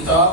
کتاب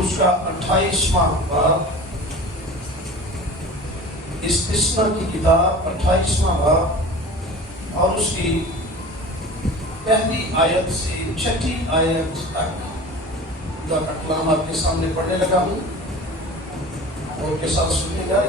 اس کا 28واں باب، استثناء کی کتاب 28واں باب اور اس کی پہلی آیت سے 6 آیت تک خدا کا کلام آپ کے سامنے پڑھنے لگا ہوں اور کے ساتھ سننے گا۔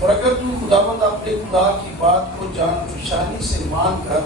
اور اگر تو خداوند اپنے خدا کی بات کو جان پہچانی سے مان کر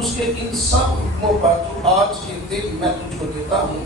اس کے ان سب حکموں پر جو آج کے دن میں تجھ کو دیتا ہوں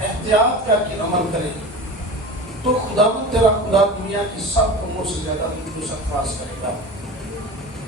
احتیاط کر کے عمل کرے تو خداوند تیرا خدا دنیا کی سب قوموں سے زیادہ تجھ کو سرفراز کرے گا۔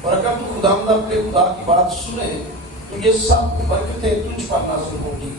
اور اگر تو خداوند اپنے خدا کی بات سنے تو یہ سب برکتیں تجھ پر نازل ہوگی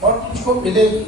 اور تجھ کو ملے گی۔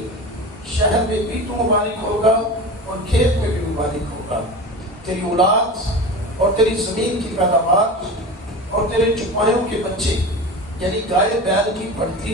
شہر میں بھی تو مبارک ہوگا اور کھیت میں بھی مبارک ہوگا۔ تیری اولاد اور تیری زمین کی پیداوار اور تیرے چپایوں کے بچے یعنی گائے بیل کی بڑھتی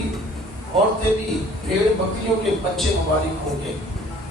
اور تیری بھیڑ بکریوں کے بچے مبارک ہوں گے۔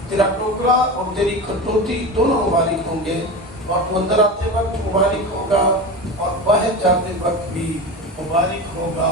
تیرا ٹوکرا اور تیری کھٹوتی دونوں مبارک ہوں گے اور تو اندر آتے وقت مبارک ہوگا اور باہر جاتے وقت بھی مبارک ہوگا۔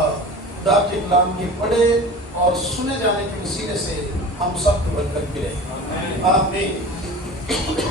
خدا کے کلام کے پڑھے اور سنے جانے کے وسیلے سے ہم سب کو برکت ملے۔ آمین۔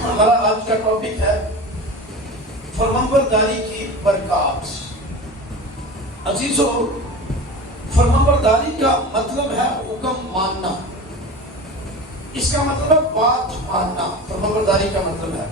ہمارا آج کا ٹاپک ہے فرمانبرداری کی برکات۔ عزیزو، فرمانبرداری کا مطلب ہے حکم ماننا، اس کا مطلب بات ماننا فرمانبرداری کا مطلب ہے،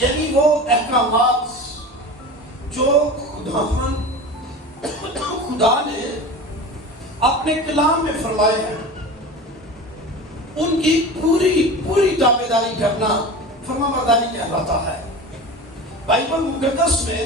یعنی وہ احکامات جو خدا نے اپنے کلام میں فرمائے ہیں ان کی پوری تابعداری کرنا فرمانبرداری کہلاتا ہے۔ بائبل مقدس میں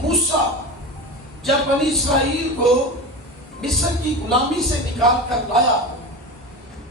موسیٰ جب بنی اسرائیل کو مصر کی غلامی سے نکال کر لایا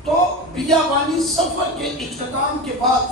تو بیابانی سفر کے اختتام کے بعد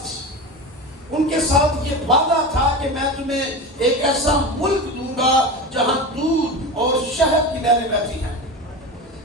ان کے ساتھ یہ وعدہ تھا کہ میں تمہیں ایک ایسا ملک دوں گا جہاں دودھ اور شہد کی نہریں بہتی ہیں۔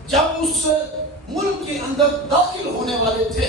جب اس ملک کے اندر داخل ہونے والے تھے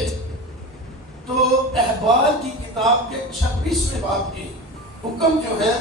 تو احبار کی کتاب کے 26ویں باب کے حکم جو ہے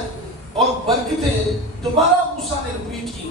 اور برکتیں دوبارہ موسیٰ نے ریپیٹ کی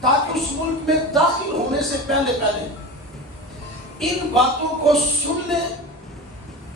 تاکہ اس ملک میں داخل ہونے سے پہلے ان باتوں کو سن لیں،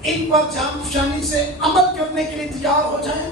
ان پر جان پہچانی سے عمل کرنے کے لیے تیار ہو جائیں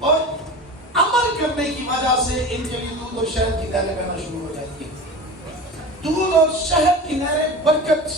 اور عمل کرنے کی وجہ سے ان کے لیے دودھ اور شہد کی نہریں بہنا شروع ہو جائیں گی۔ دودھ اور شہد کی نہریں برکت،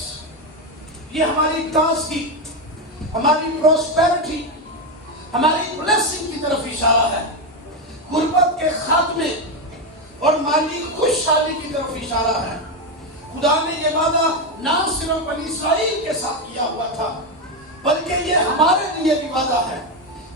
یہ ہماری تازگی، ہماری پروسپیرٹی، ہماری بلیسنگ کی طرف اشارہ ہے، غربت کے خاتمے اور مالی خوشحالی کی طرف اشارہ ہے۔ خدا نے یہ وعدہ نہ صرف بنی اسرائیل کے ساتھ کیا ہوا تھا بلکہ یہ ہمارے لیے بھی وعدہ ہے۔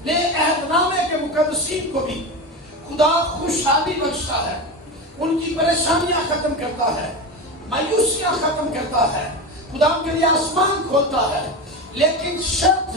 نئے عہد نامے کے مقدسین کو بھی خدا خوشحالی بخشتا ہے، ان کی پریشانیاں ختم کرتا ہے، مایوسیاں ختم کرتا ہے، خدا کے لیے آسمان کھولتا ہے، لیکن شرط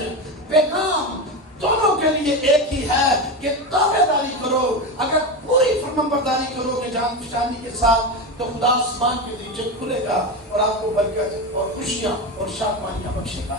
پیغام دونوں کے لیے ایک ہی ہے کہ تابعداری کرو۔ اگر پوری فرمانبرداری کرو کہ جان پہچانی کے ساتھ تو خدا آسمان کے دروازے کھلے گا اور آپ کو برکت اور خوشیاں اور شادمانیاں بخشے گا۔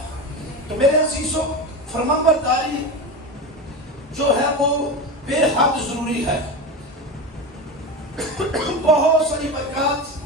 تو میرے عزیزو، فرمانبرداری جو ہے وہ بے حد ضروری ہے۔ بہت ساری برکات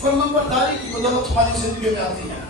فرمانبرداری کی بدولت ہماری زندگی میں آتی ہیں۔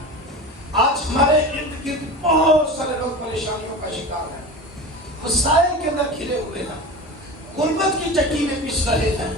آج ہمارے ارد گرد بہت سارے لوگ پریشانیوں کا شکار ہیں، مسائل کے اندر گھرے ہوئے ہیں، غربت کی چکی میں پس رہے ہیں،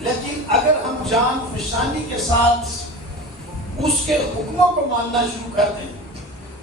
لیکن اگر ہم جان پہچانی کے ساتھ اس کے حکموں کو ماننا شروع کر دیں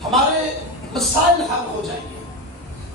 ہمارے مسائل حل ہو جائیں گے،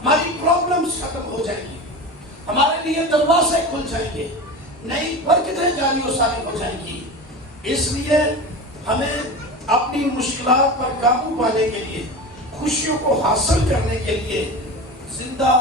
ہماری پرابلمز ختم ہو جائیں گی، ہمارے لیے دروازے کھل جائیں گے، نئی برکتیں جاری و ساری ہو جائیں گی۔ اس لیے ہمیں اپنی مشکلات پر قابو پانے کے لیے، خوشیوں کو حاصل کرنے کے لیے زندہ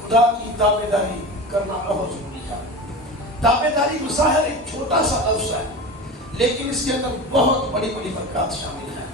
خدا کی تابعداری کرنا بہت ضروری ہے۔ تابعداری بظاہر ایک چھوٹا سا لفظ ہے لیکن اس کے اندر بہت بڑی بڑی برکات شامل ہیں۔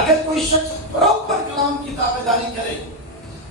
اگر کوئی شخص پراپر کلام کی تابعداری کرے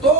تو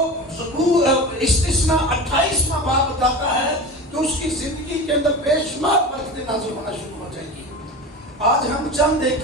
استثناء 28واں باب بتاتا ہے کہ اس کی زندگی کے اندر بے شمار برکتیں نازل ہونا شروع ہو جائیں گی۔ آج ہم چند ایک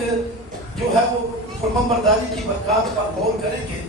جو ہے وہ فرمانبرداری کی برکات پر غور کریں گے۔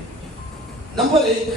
نمبر 1،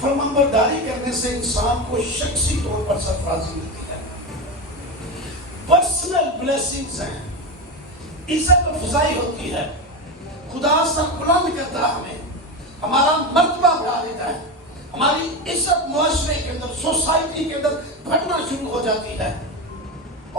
فرمانبرداری کرنے سے انسان کو شخصی طور پر سرفرازی ملتی ہے، پرسنل بلیسنگز ہیں، عزت افزائی ہوتی ہے، خدا سر بلند کرتا ہے ہمیں، ہمارا مرتبہ بڑھا دیتا ہے، ہماری عزت معاشرے کے اندر، سوسائٹی کے اندر بڑھنا شروع ہو جاتی ہے،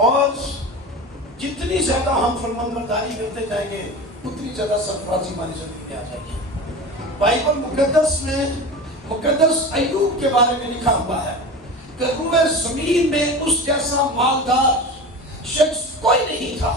اور جتنی زیادہ ہم فرمانبرداری کرتے جائیں گے اتنی زیادہ سرفرازی ہماری زندگی میں آ جائے گی۔ بائبل مقدس میں مقدس ایوب کے بارے میں لکھا ہوا ہے کہ روئے زمین میں اس جیسا مالدار شخص کوئی نہیں تھا۔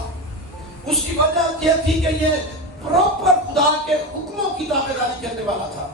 اس کی وجہ یہ تھی کہ یہ پراپر خدا کے حکموں کی تابعداری کرنے والا تھا۔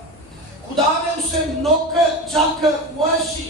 خدا نے اسے نوکر چاکر مویشی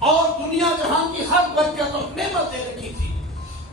اور دنیا جہاں کی ہر برکت اور نعمت دے رکھی تھی،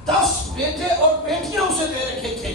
10 بیٹے اور بیٹیاں اسے دے رکھے تھے،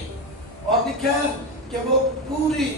اور لکھا ہے کہ وہ پوری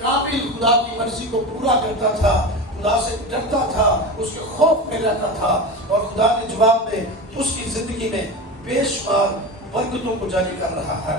قابل خدا کی مرضی کو پورا کرتا تھا، خدا سے ڈرتا تھا، اس کے خوف میں رہتا تھا، اور خدا نے جواب میں اس کی زندگی میں بے شمار برکتوں کو جاری کر رہا ہے۔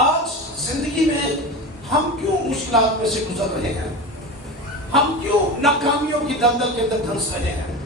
آج زندگی میں ہم کیوں مشکلات میں سے گزر رہے ہیں؟ ہم کیوں ناکامیوں کی دلدل کے اندر دھنس رہے ہیں؟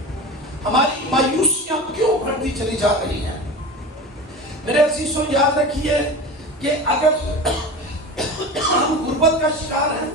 ہماری مایوسیاں کیوں بڑھتی چلی جا رہی ہیں؟ میرے عزیزوں یاد رکھیے کہ اگر ہم غربت کا شکار ہیں،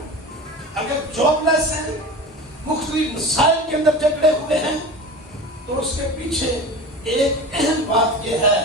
اگر جاب لیس ہیں، مختلف مسائل کے اندر جکڑے ہوئے ہیں، تو اس کے پیچھے ایک اہم بات یہ ہے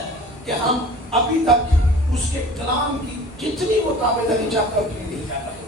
کہ ہم ابھی تک اس کے کلام کی جتنی وہ تابعداری چاہتا ہے اتنی نہیں کر رہے۔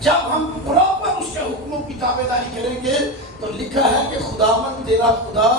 جب ہم پراپر اس کے حکموں کی تابعداری کریں گے تو لکھا ہے کہ خداوند تیرا خدا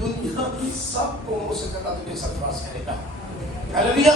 دنیا کی سب قوموں سے زیادہ تجھے سرفراز کرے گا۔ ہلیلویا!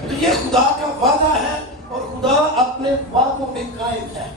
تو یہ خدا کا وعدہ ہے، اور خدا اپنے وعدوں میں قائم ہے۔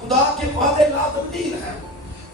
خدا کے وعدے لا تبدیل ہیں۔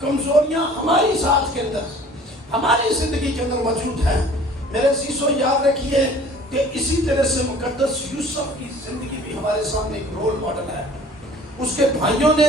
کمزوریاں ہماری ذات کے اندر، ہماری زندگی کے اندر موجود ہیں۔ میرے عزیزوں یاد رکھیے کہ اسی طرح سے مقدس یوسف کی زندگی بھی ہمارے سامنے ایک رول ماڈل ہے۔ اس کے بھائیوں نے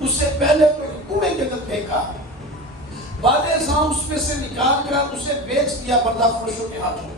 اس سے پہلے کنویں کے اندر پھینکا، بعد ازاں اس میں سے نکال کر اسے بیچ دیا پردہ فروشوں کے ہاتھوں،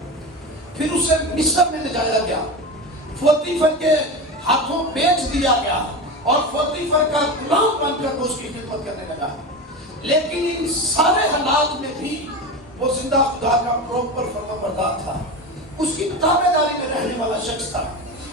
پھر اسے مصر میں لے جایا گیا، پوتیفر کے ہاتھوں بیچ دیا گیا، اور پوتیفر کا غلام بن کر اس کی خدمت کرنے لگا۔ لیکن ان سارے حالات میں بھی وہ زندہ خدا کا پراپر فرمانبردار تھا، اس کی تابعداری میں رہنے والا شخص تھا،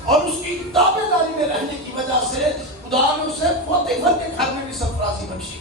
اور اس کی تابعداری میں رہنے کی وجہ سے خدا نے اسے پوتیفر کے گھر میں بھی سرفرازی بخشی،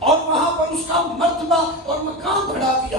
اور وہاں پر اس کا مرتبہ اور مقام بڑھا دیا۔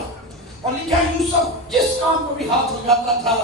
اور لکھا یوسف جس کام کو بھی ہاتھ لگاتا تھا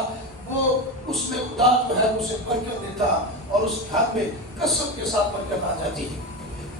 وہ اس میں خدا جو ہے اسے برکت دیتا، اور اس گھر میں کثرت کے ساتھ برکت آ جاتی۔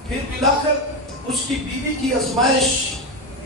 پھر بلاخر اس کی بیوی کی آزمائش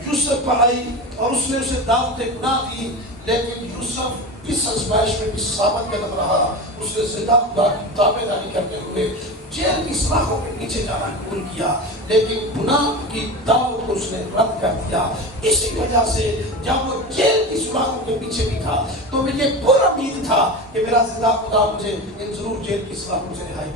یوسف پر آئی، اور اس نے اسے دعوت گناہ دی، لیکن یوسف اس آزمائش میں بھی ثابت قدم رہا۔ اس نے زندہ خدا کی تابعداری کرتے ہوئے جیل کی سلاخوں کے نیچے جانا قبول کیا، لیکن گناہ کی دعوت کو اس نے رد کر دیا۔ اسی وجہ سے جب وہ جیل کی سلاخوں کے پیچھے بھی تھا تو مجھے پورا امید تھا کہ میرا زندہ خدا مجھے ضرور جیل کی سلاخوں سے رہائی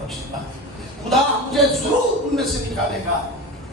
بخشے گا، خدا مجھے ضرور ان میں سے نکالے گا۔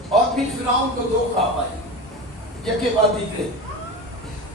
اور پھر فرعون کو 2 خواب آئے، یکے بعد دیگرے۔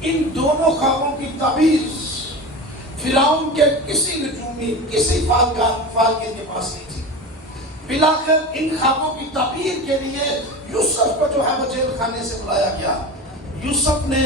ان دونوں خوابوں کی تعبیر فرعون کے کسی نجومی، کسی فالگیر کے پاس نہیں تھی۔ بلاخر ان خوابوں کی تعبیر کے لیے یوسف کو جو ہے وہ جیل خانے سے بلایا گیا۔ یوسف نے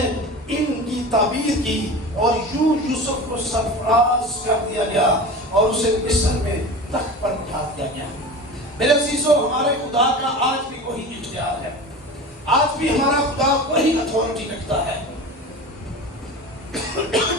ان کی تعبیر کی، اور یوں یوسف کو سرفراز کر دیا گیا، اور اسے مصر میں تخت پر بٹھا دیا گیا۔ میرے عزیزو، ہمارے خدا کا آج بھی وہی اختیار ہے، آج بھی ہمارا خدا وہی اتھارٹی رکھتا ہے۔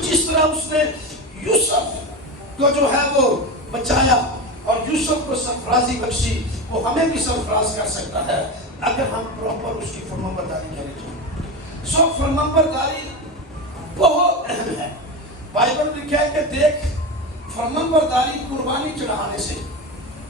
جس طرح اس نے یوسف کو جو ہے وہ بچایا اور یوسف کو سرفرازی بخشی، وہ ہمیں بھی سرفراز کر سکتا ہے اگر ہم پراپر اس کی فرمانبرداری کریں تو۔ سو فرمانبرداری بہت اہم ہے۔ بائبل میں کہا ہے کہ دیکھ، فرمانبرداری قربانی چڑھانے سے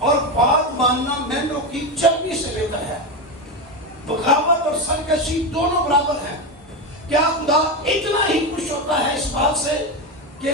اور بات ماننا مینوں کی چربی سے بہتر ہے۔ بغاوت اور سرکشی دونوں برابر ہیں۔ کیا خدا اتنا ہی خوش ہوتا ہے اس بات سے کہ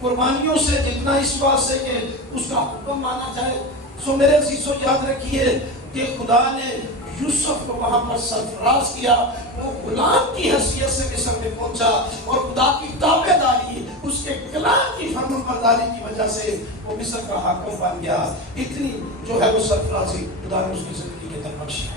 قربانیوں سے جتنا اس بات سے کہ اس کا حکم مانا جائے؟ سو میرے عزیزو یاد رکھیے کہ خدا نے یوسف کو وہاں پر سرفراز کیا، وہ غلام کی حیثیت سے مصر میں پہنچا، اور خدا کی تابعداری، اس کے کلام کی فرمانبرداری کی وجہ سے وہ مصر کا حاکم بن گیا۔ اتنی جو ہے وہ سرفرازی خدا نے اس کی زندگی کے اندر بخشی۔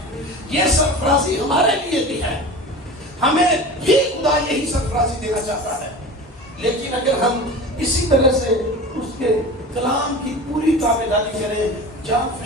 یہ سرفرازی ہمارے لیے بھی ہے، ہمیں بھی خدا یہی سرفرازی دینا چاہتا ہے، لیکن اگر ہم اسی طرح سے اس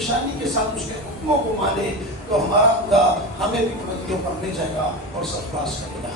پریشانی کے ساتھ اس کے حکموں کو مانے تو ہمارا خدا ہمیں بھی بلندیوں پر لے جائے گا اور سرفراز کرے گا۔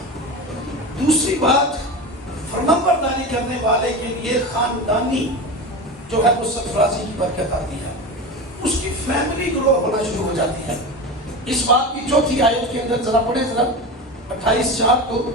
دوسری بات، فرمانبرداری کرنے والے کے لیے خاندانی جو ہے وہ سرفرازی کی برکت آتی ہے، اس کی فیملی گرو ہونا شروع ہو جاتی ہے۔ اس بات کی چوتھی آیت کے اندر ذرا پڑھیں، ذرا 28:4 کو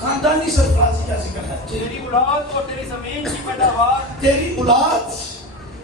خاندانی سرفرازی کا ذکر ہے۔ تیری اولاد اور تیری زمین کی پیداوار، تیری اولاد،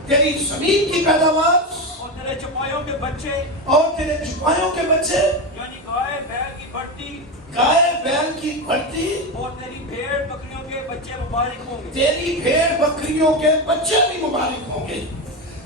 تیری زمین کی پیداوار اور تیرے چپائیوں کے بچے، اور تیرے چپائیوں کے بچے، یعنی گائے بیل کی بڑھتی، گائے بیل کی بڑھتی، اور تیری بھیڑ بکریوں کے بچے مبارک ہوں گے۔ تیری بھیڑ بکریوں کے بچے بھی مبارک ہوں گے۔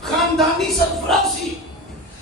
خاندانی سرفرازی،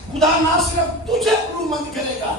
خدا نہ صرف تجھے عقلمند کرے گا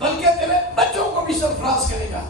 بلکہ تیرے بچوں کو بھی سرفراز کرے گا،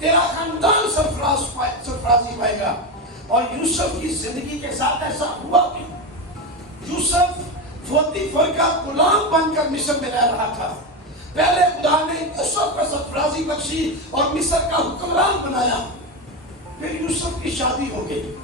تیرا خاندان سرفرازی پائے گا۔ اور یوسف کی زندگی کے ساتھ ایسا ہوا کہ یوسف پوتیفر کا غلام بن کر مصر میں رہ رہا تھا۔ پہلے خدا نے یوسف کو سرفرازی بخشی اور مصر کا حکمران بنایا۔ پھر یوسف کی شادی ہو گئی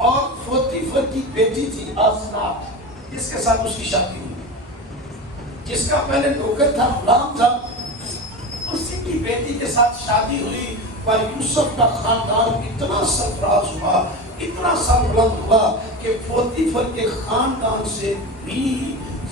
اور پوتیفر کی بیٹی تھی آسنات، جس کے ساتھ اس کی شادی ہوئی، جس کا پہلے نوکر تھا، غلام تھا، اسی کی بیٹی کے ساتھ شادی ہوئی۔ پر یوسف کا خاندان اتنا سرفراز ہوا، اتنا سربلند ہوا کہ پوتیفر کے خاندان سے بھی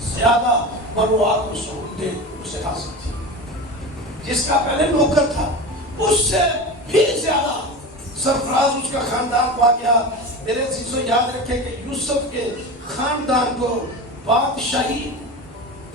زیادہ مروعات و سہولتیں اسے حاصل تھی۔ جس کا پہلے نوکر تھا اس سے بھی زیادہ سرفراز اس کا خاندان پا گیا۔ میرے عزیزو یاد رکھیں کہ یوسف کے خاندان کو بادشاہی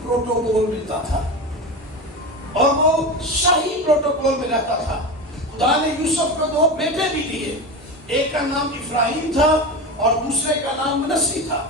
پروٹوکول ملتا تھا اور وہ شاہی پروٹوکول میں رہتا تھا۔ خدا نے یوسف کو 2 بیٹے بھی دیے، ایک کا نام افراہیم تھا اور دوسرے کا نام منسی تھا۔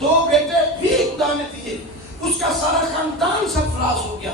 2 بیٹے بھی خدا نے دیے، اس کا سارا خاندان سرفراز ہو گیا۔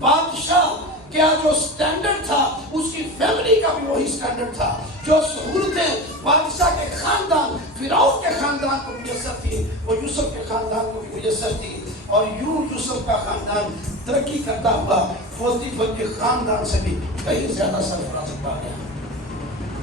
بادشاہ کیا جو سٹینڈرڈ تھا اس کی فیملی کا بھی وہی سٹینڈرڈ تھا۔ جو سہولتیں بادشاہ کے خاندان، فرعون کے خاندان کو میسر تھی، وہ یوسف کے خاندان کو بھی میسر تھی۔ اور یوں یوسف کا خاندان ترقی کرتا ہوا پوتیفر کے خاندان سے بھی کہیں زیادہ سرفراز پا گیا،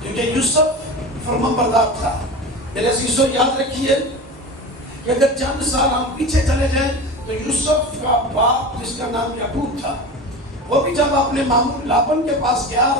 کیونکہ یوسف فرمانبردار تھا۔ میرے عزیزو یاد رکھیے کہ اگر چند سال ہم پیچھے چلے جائیں تو یوسف کا باپ جس کا نام یعقوب تھا، وہ بھی جب اپنے ماموں لابن کے پاس گیا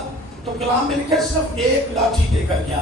تو کلام میں لکھا صرف 1 لاٹھی لے کر گیا،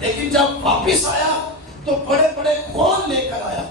لیکن جب واپس آیا تو بڑے بڑے کھول لے کر آیا۔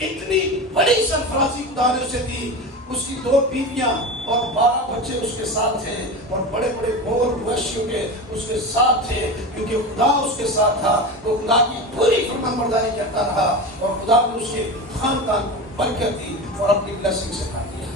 اتنی بڑی سرفرازی خدا نے اسے دی۔ اس کی 2 بیویاں اور 12 بچے اس کے ساتھ تھے اور بڑے بڑے گھوڑ مویشیوں کے اس کے ساتھ تھے، کیونکہ خدا اس کے ساتھ تھا۔ وہ خدا کی پوری فرمانبرداری کرتا رہا اور خدا نے اس کے خاندان کو برکت دی اور اپنی بلیسنگ سے کھا دیا۔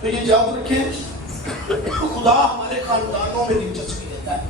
تو یہ یاد رکھیں، خدا ہمارے خاندانوں میں دلچسپی لیتا ہے،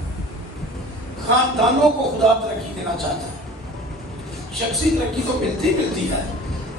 خاندانوں کو خدا ترقی دینا چاہتا ہے۔ شخصی ترقی تو ملتی ہے،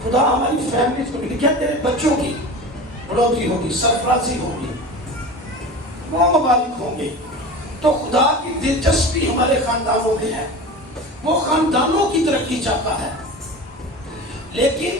خدا ہماری فیملیز کو بھی لکھا تیرے بچوں کی بڑھوتری ہوگی، سرفرازی ہوگی، وہ مبارک ہوں گے۔ تو خدا کی دلچسپی ہمارے خاندانوں میں ہے، وہ خاندانوں کی ترقی چاہتا ہے۔ لیکن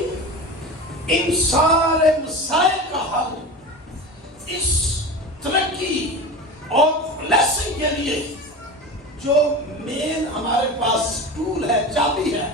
ان سارے مسائل کا حل اس ترقی اور بلیسنگ کے لیے جو مین ہمارے پاس ٹول ہے، چابی ہے،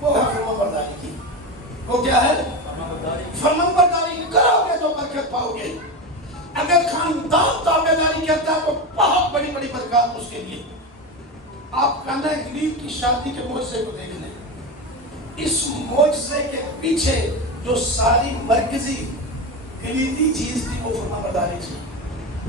وہ ہے فرمانبرداری کی۔ وہ کیا ہے؟ فرمانبرداری کرو گے تو برکت پاؤ گے۔ اگر خاندان تابعداری کرتا ہے تو بہت بڑی بڑی برکات اس کے لیے۔ آپ کانا گلیل کی شادی کے معجزے کو دیکھ لیں، اس معجزے کے پیچھے جو ساری مرکزی کلیدی چیز تھی وہ فرمانبرداری تھی۔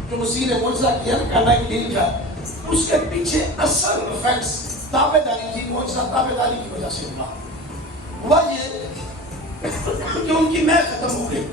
جو مسیح نے معجزہ کیا کانا گلیل کا، اس کے پیچھے اصل ریفیکٹس تابعداری تھی۔ معجزہ تابعداری کی وجہ سے ہوا یہ کہ ان کی مہر ختم ہو گئی۔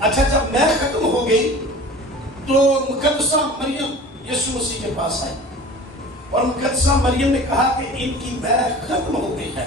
اچھا، جب مہر ختم ہو گئی تو مقدسہ مریم یسوع مسیح کے پاس آئی اور مقدسہ مریم نے کہا کہ ان کی مہر ختم ہو گئی ہے۔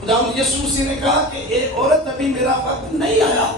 خدا یسوع مسیح نے کہا کہ اے عورت، ابھی میرا وقت نہیں آیا۔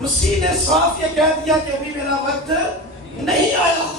مسیح نے صاف یہ کہہ دیا کہ ابھی میرا وقت نہیں آیا۔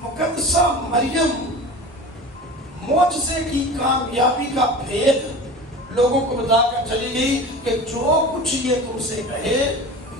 مقدسہ مریم معجزے کی کامیابی کا بھید لوگوں کو بتا کر چلی گئی کہ جو کچھ یہ تم سے کہے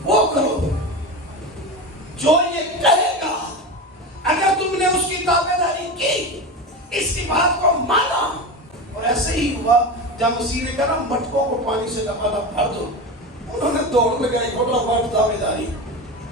وہ کرو، جو یہ کہے گا اگر تم نے اس کی تابعداری کی، اس کی بات کو مانا۔ اور ایسے ہی ہوا جب مسیح نے کہا مٹکوں کو پانی سے لبالب بھر دو، انہوں نے دوڑ لگائی فٹافٹ دعویداری،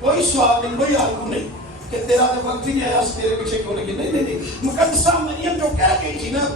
کوئی سوال نہیں، کوئی آرگو نہیں کہ تیرا تو وقت ہی ہے اس تیرے پیچھے کیوں لگی، نہیں نہیں نہیں۔ مقدسہ مریم جو کہہ گئی تھی نا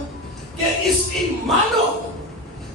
کہ اس کی مانو،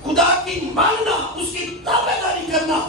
خدا کی ماننا، اس کی تابعداری کرنا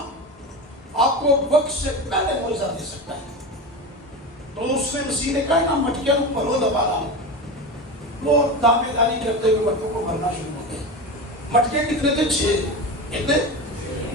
آپ کو وقت سے پہلے معجزہ دے سکتا ہے۔ تو اس نے مسیح نے کہا نا مٹکیاں بھرو دوبارہ، وہ تابعداری کرتے ہوئے مٹکوں کو بھرنا شروع ہو گئے۔ مٹکے کتنے تھے؟ 6۔ کتنے؟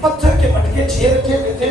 پتھر کے مٹکے 6 رکھے ہوئے تھے،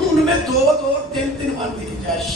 ان میں 2 اور 3 من کی گنجائش۔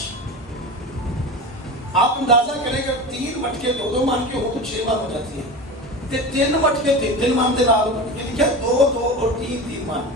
آپ اندازہ کریں کہ 3 مٹکے 2 من کے ہو تو 6 من ہو جاتی ہے، 3 مٹکے 3 من کے لال مٹکے لکھا 2 اور 3 من،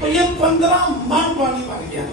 تو یہ 15 من پانی بن گیا۔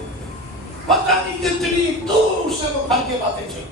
پتہ نہیں کتنی دور سے وہ بھر کے لاتے تھے،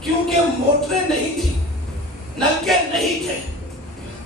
کیونکہ موٹریں نہیں تھی، نلکے نہیں تھے،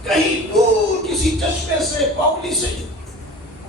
کہیں دور کسی چشمے سے، باولی سے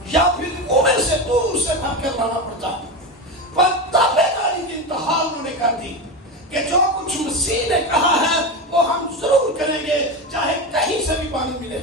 یا پھر کنویں سے دور سے بھر کر لانا پڑتا۔ پر تابعداری کی انتہا انہوں نے کر دی کہ جو کچھ مسیح نے کہا ہے وہ ہم ضرور کریں گے، چاہے کہیں سے بھی پانی ملے،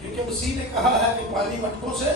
کیونکہ مسیح نے کہا ہے کہ پانی مٹکوں سے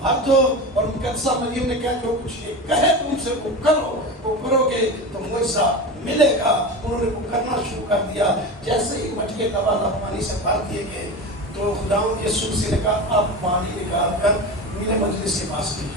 بھر دو، اور مقدسہ مریم نے کہا جو کچھ یہ کہے تم سے وہ کرو، وہ کرو گے تو معجزہ ملے گا۔ انہوں نے وہ کرنا شروع کر دیا۔ جیسے ہی مٹکے لبالب پانی سے بھر دیے گئے تو خداوند یسوع مسیح نے کہا اب پانی نکال کر میرے مجلس کے پاس لے۔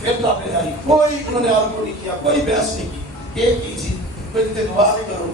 پھر تابعداری، کوئی انہوں نے آرگو نہیں کیا، کوئی بحث نہیں کی، ایک ہی تھی کوئی دعا کرو،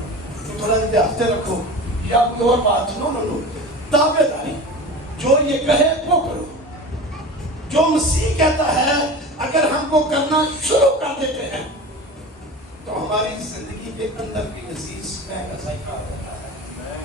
تھوڑا ہفتے رکھو یا کوئی اور بات، نو تابعداری، جو یہ کہے وہ کرو۔ جو مسیح کہتا ہے اگر ہم کو کرنا شروع کر دیتے ہیں تو ہماری زندگی کے اندر بھی عزیز میں کا ذائقہ ہوتا ہے۔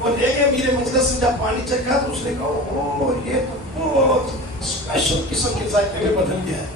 وہ لے گئے میرے مجلس سے، جب پانی چکھا تو اس نے کہا اوہ یہ تو بہت اسپیشل قسم کے ذائقے میں بدل گیا ہے،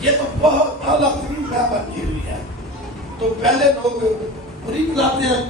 یہ تو بہت اعلیٰ ترین بن کی ہوئی ہے۔ تو پہلے لوگ بری کھلاتے ہیں،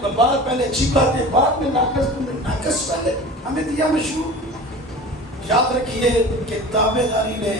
پہلے اچھی کھلاتے ہیں، بعد میں ناقص پہلے ہمیں دیا مشہور۔ یاد رکھیے کہ تابعداری نے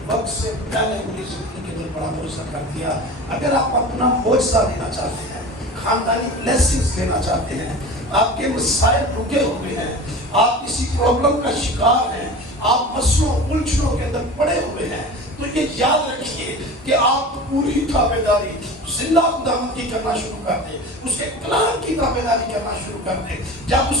وقت سے پہلے میری زندگی کے اندر بڑا معجزہ کر دیا۔ اگر آپ اپنا معجزہ لینا چاہتے ہیں، خاندانی بلیسنگز لینا چاہتے ہیں، آپ کے مسائل رکے ہوئے ہیں، آپ کسی پرابلم کا شکار ہیں، آپ مسئلوں الجھنوں کے اندر پڑے ہوئے ہیں، تو یہ یاد رکھیے کہ آپ پوری تابعداری زندہ خداوند کی کرنا شروع کر دیں، اس کے کلام کی تابعداری کرنا شروع کر دیں۔ جب اس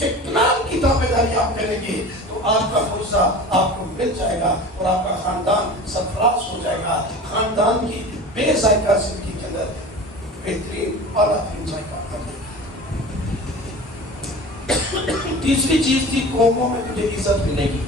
کے کلام کی تابعداری آپ کریں گے تو آپ کا معجزہ آپ کو مل جائے گا اور آپ کا خاندان سرفراز ہو جائے گا۔ خاندان کی بے ذائقہ زندگی کے اندر بہترین اعلیٰ ترین ذائقہ کر دے گا۔ تیسری چیز تھی قوموں میں تجھے عزت ملے گی۔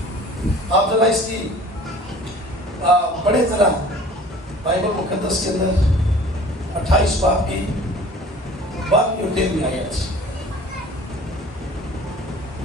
آپ ذرا اس کی بڑے ذرا بائبل مقدس کے اندر 28 باب کی 12 آیت،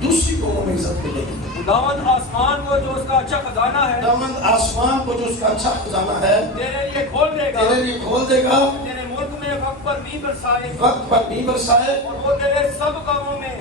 دوسری قوموں میں عزت ملے گی۔ خداوند آسمان کو جو اس کا اچھا خزانہ ہے، خداوند آسمان کو جو اس کا اچھا خزانہ ہے تیرے لیے کھول دے گا، تیرے لیے کھول دے گا، تیرے ملک میں وقت پر نہیں برسائے، وقت پر نہیں برسائے، اور وہ تیرے سب کاموں میں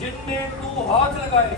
جن میں تو ہاتھ لگائے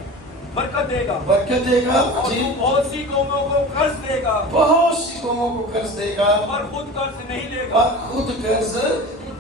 برکت دے گا، برکت دے گا، اور تو بہت سی قوموں کو قرض دے گا، بہت سی قوموں کو قرض دے گا، اور خود قرض نہیں لے گا، اور خود قرض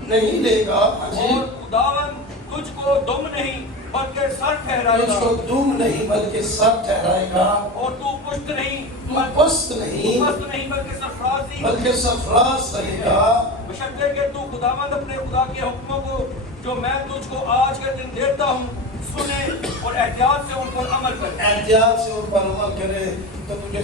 نہیں لے گا۔ اور خداوند تجھ کو دم نہیں بلکہ سر ٹھہرائے تجھ گا، کو دم نہیں بلکہ سر ٹھہرائے گا، اور تو پشت نہیں تو پست نہیں بلکہ سرفرازی، بلکہ سرفراز رہے گا، بشرطے کہ تو خداوند اپنے خدا کے حکموں کو جو میں تجھ کو آج کے دن دیتا ہوں سنے اور احتیاط سے ان پر عمل کرے۔ احتیاط سے ان پر عمل کرے تو تجھے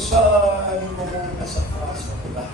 سارے قوموں میں سرفراز کرے گا۔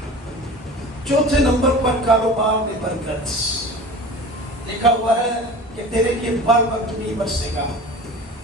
چوتھے نمبر پر کاروبار میں برکت لکھا ہوا ہے کہ تیرے لیے بر وقت نہیں برسے گا،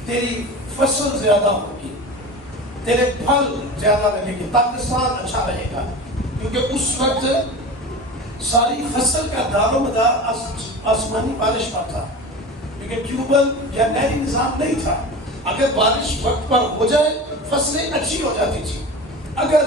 تیری فصل زیادہ ہوگی، تیرے پھل زیادہ لگے گی، پاکستان اچھا رہے گا، کیونکہ اس وقت ساری فصل کا دار و مدار آسمانی بارش پر تھا، کیونکہ ٹیوبل یا نہری نظام نہیں تھا۔ اگر بارش وقت پر ہو جائے فصلیں اچھی ہو جاتی تھی، اگر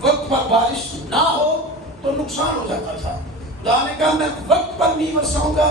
وقت پر بارش نہ ہو تو نقصان ہو جاتا تھا۔ خدا نے کہا میں وقت پر نہیں برساؤں گا،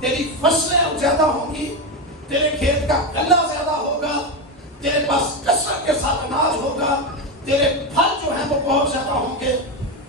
تیری فصلیں زیادہ ہوں گی، تیرے کھیت کا غلہ زیادہ ہوگا، تیرے پاس کثرت کے ساتھ اناج ہوگا، تیرے پھل جو ہیں وہ بہت زیادہ ہوں گے،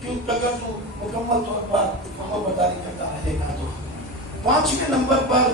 کیونکہ اگر تو مکمل طور پر فرمانبرداری کرتا رہے گا تو۔ 5ویں نمبر پر